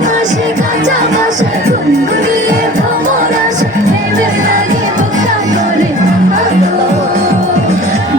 মাসে কাঁচা বাসে গুনগুনিয়ে ভ্রমর আসে প্রেমের লাগে বুকটা করে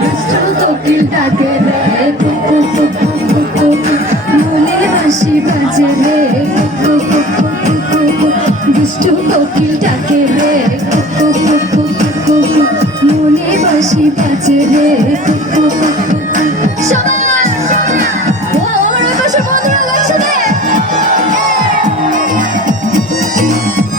দুষ্টু কোকিল ডাকে রে কুকু কুকু কুকু মনে বাঁশি বাজে রে কুকু কুকু কুকু দুষ্টু কোকিল ডাকে রে কুকু কুকু কুকু মনে বাঁশি বাজে রে কুকু কুকু সবাই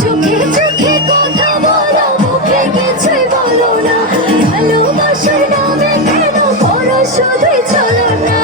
চোখে চোখে কথা বলো মুখে কিছুই বলো না ভালোবাসার নামে কেন করো শুধুই চলো না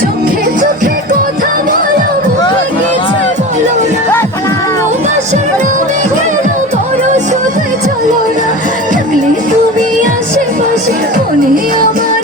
চোখে চোখে কথা বলো মুখে কিছুই বলো না ভালোবাসার নামে কেন করো শুধুই চলো না থাকলে তুমি আশেপাশে মনে আমার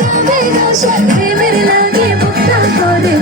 প্রেমের লাগে বুকটা করে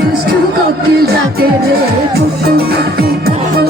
দুষ্টু কোকিল ডাকে রে কুকু কুকু কুকু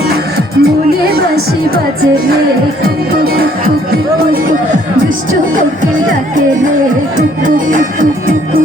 মনে বাঁশি বাজে রে কুকু কুকু কুকু দুষ্টু কোকিল ডাকে রে কুকু কুকু কুকু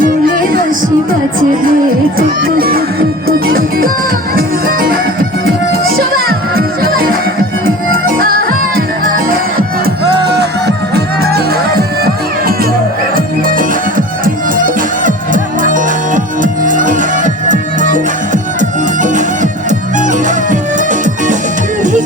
মনে বাঁশি বাজে রে কুকু কুকু কুকু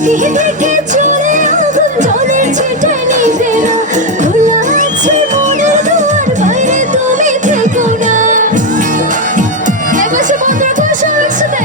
দেখে দেখে চলে আগুন জলের ছিটা নিবে না খোলা আছে মনের দুয়ার বাইরে তুমি থেকো না এবারে বন্ধুরা তুমি সব একসাথে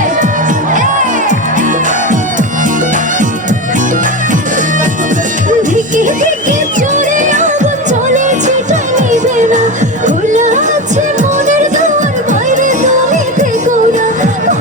দেখে দেখে চলে আগুন জলের ছিটা নিবে না খোলা আছে মনের দুয়ার বাইরে তুমি থেকো না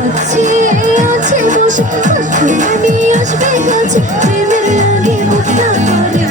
আছে আছে বসে আমি আসবে কাছে প্রেমের লাগে বুকটা করে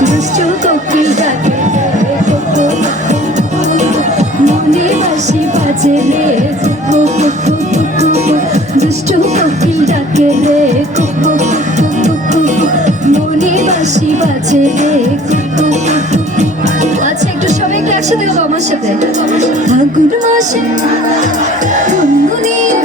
দুষ্টু কোকিল ডাকে কুকু মনে বাঁশি বাজে রে কুকু কুকু কুকু দুষ্টু কোকিল ডাকে রে কুকু কুকু কুকু মনে বাঁশি বাজে রে কুকু কুকু আচ্ছা একটু সবাই একটু একসাথে গাবো আমার সাথে ফাগুন মাসে গুনগুনিয়ে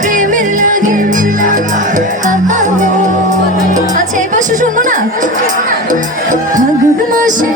প্রেমের লাগে আচ্ছা এই পাশে শুনবো না ফাগুন মাসে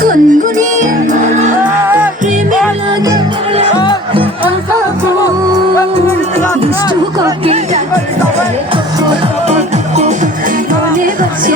গুনগুনিয়ে প্রেমের লাগে দুষ্টু কোকিল ডাকে মনে বাঁশি